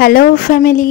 Hello family,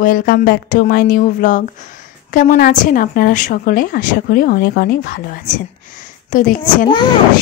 welcome back to my new blog. কেমন আছেন আপনারা সকলে? আশা করি অনেক অনেক ভালো আছেন। তো দেখছেন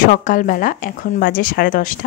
সকালবেলা, এখন বাজে 10:30।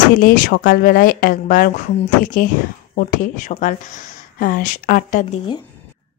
ছেলে সকালবেলায় একবার ঘুম থেকে ওঠে সকাল 8টার দিকে,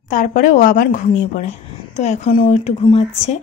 তারপরে ও আবার ঘুমিয়ে পড়ে। তো এখন ও একটু ঘুমাচ্ছে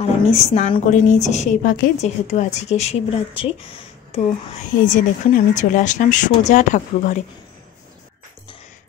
আর আমি স্নান করে নিয়েছি সেই ফাঁকে, যেহেতু আজকে শিবরাত্রি। তো এই যে দেখুন, আমি চলে আসলাম সোজা ঠাকুর ঘরে।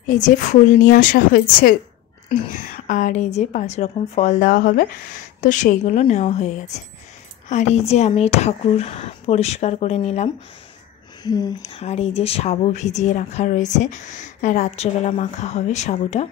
এই যে ফুল নিয়ে আসা হয়েছে আর এই যে 5 রকম ফল দেওয়া হবে, তো সেইগুলো নেওয়া হয়ে গেছে। আর এই যে আমি ঠাকুর পরিষ্কার করে নিলাম। আর এই যে সাবু ভিজিয়ে রাখা রয়েছে, রাত্রেবেলা মাখা হবে সাবুটা।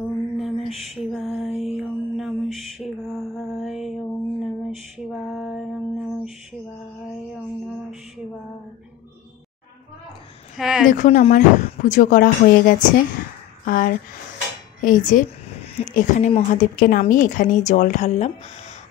ওম নমঃ শিবায়, ওম নমঃ শিবায়, ওম নমঃ শিবায়, ওম নমঃ শিবায়, ওম নমঃ শিবায়। দেখুন আমার পুজো করা হয়ে গেছে। আর এই যে এখানে মহাদেবকে নামিয়ে এখানেই জল ঢাললাম।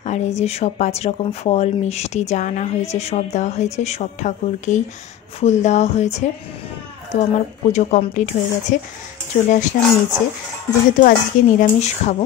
আর এই যে সব 5 রকম ফল মিষ্টি যা আনা হয়েছে সব দেওয়া হয়েছে, সব ঠাকুরকেই ফুল দেওয়া হয়েছে। তো আমার পুজো কমপ্লিট হয়ে গেছে, চলে আসলাম নিচে। যেহেতু আজকে নিরামিষ খাবো,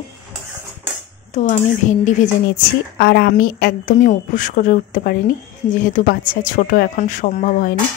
তো আমি ভেন্ডি ভেজে নিয়েছি। আর আমি একদমই উপোস করে উঠতে পারিনি, যেহেতু বাচ্চা ছোট, এখন সম্ভব হয়নি।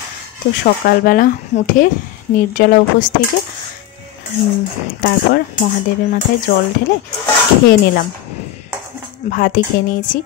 তো সকালবেলা উঠে নির্জলা উপোস থেকে তারপর মহাদেবের মাথায় জল ঢেলে খেয়ে নিলাম, ভাতই খেয়ে নিয়েছি।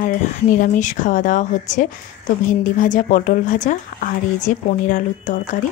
আর নিরামিষ খাওয়া দাওয়া হচ্ছে। তো ভেন্ডি ভাজা, পটল ভাজা আর এই যে পনির আলুর তরকারি,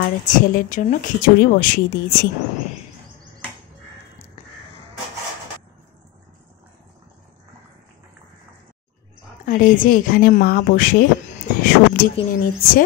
আর ছেলের জন্য খিচুড়ি বসিয়ে দিয়েছি। আর এই যে এখানে মা বসে সবজি কিনে নিচ্ছে।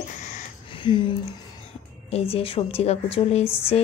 এই যে সবজি কাকু চলে এসছে,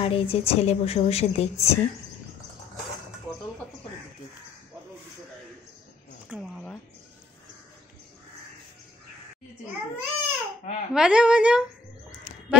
আর এই যে ছেলে বসে বসে দেখছে।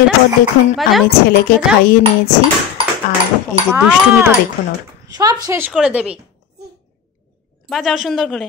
এরপর দেখুন আমি ছেলেকে খাইয়ে নিয়েছি। আর এই যে দুষ্টুমিটা দেখুন, ওর সব শেষ করে দেবে। বাজাও সুন্দর করে,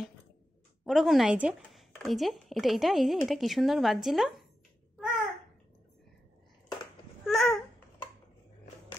ওরকম না। এই যে এটা এটা এই যে এটা কি সুন্দর বাজছিল।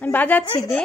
আমি বাজাচ্ছি দে।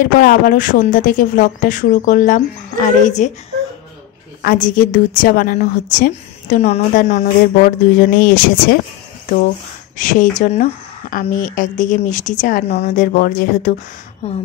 এরপর আবারও সন্ধ্যা থেকে ব্লগটা শুরু করলাম। আর এই যে আজকে দুধ চা বানানো হচ্ছে। তো ননদ আর ননদের বর দুজনেই এসেছে, তো সেই জন্য আমি একদিকে মিষ্টি চা, আর ননদের বর যেহেতু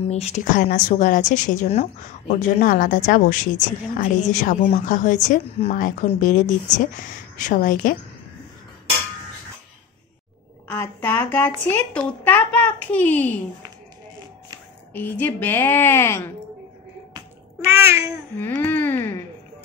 মিষ্টি খায় না, সুগার আছে, সেই জন্য ওর জন্য আলাদা চা বসিয়েছি। আর এই যে সাবু মাখা হয়েছে, মা এখন বেড়ে দিচ্ছে সবাইকে। আতা গাছে তোতা পাখি, এই যে ব্যাং,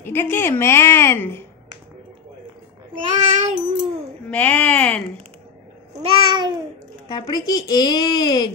এটাকে ম্যান, ম্যান। তারপরে কি এগ,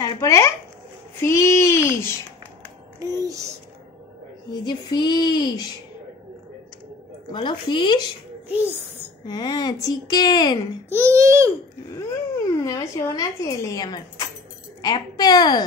তারপরে ফিশ, এই যে ফিশ, বলো ফিশ। হ্যাঁ, চিকেন। আমার সোনা ছেলে আমার। অ্যাপেল,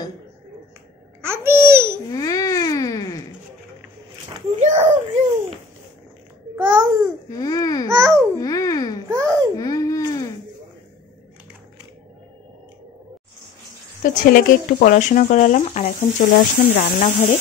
তো ছেলেকে একটু পড়াশোনা করালাম। আর এখন চলে আসলাম রান্নাঘরে।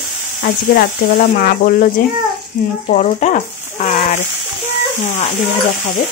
আজকে রাত্রেবেলা মা বলল যে পরোটা আর আলু ভাজা খাবে,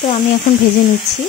তো আমি এখন ভেজে নিচ্ছি।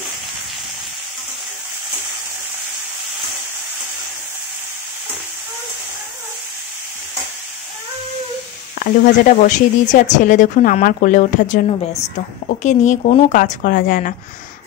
আলু ভাজাটা বসিয়ে দিয়েছি। আর ছেলে দেখুন আমার কোলে ওঠার জন্য ব্যস্ত, ওকে নিয়ে কোনো কাজ করা যায় না।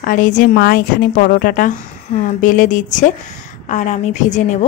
আর এই যে মা এখানে পরোটাটা বেলে দিচ্ছে আর আমি ভেজে নেব।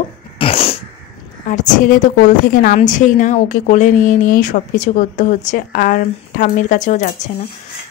আর ছেলে তো কোল থেকে নামছেই না, ওকে কোলে নিয়েই সব কিছু করতে হচ্ছে, আর ঠাম্মির কাছেও যাচ্ছে না।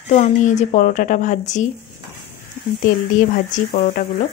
তো আমি এই যে পরোটাটা ভাজছি, তেল দিয়ে ভাজছি পরোটাগুলো।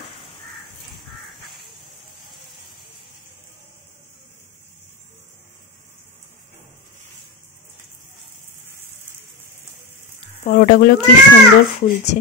পরোটাগুলো কি সুন্দর ফুলছে।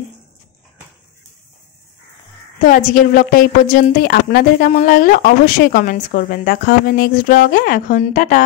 তো আজকের ব্লগটা এই পর্যন্তই। আপনাদের কেমন লাগলো অবশ্যই কমেন্টস করবেন। দেখা হবে নেক্সট ব্লগে। এখন টাটা।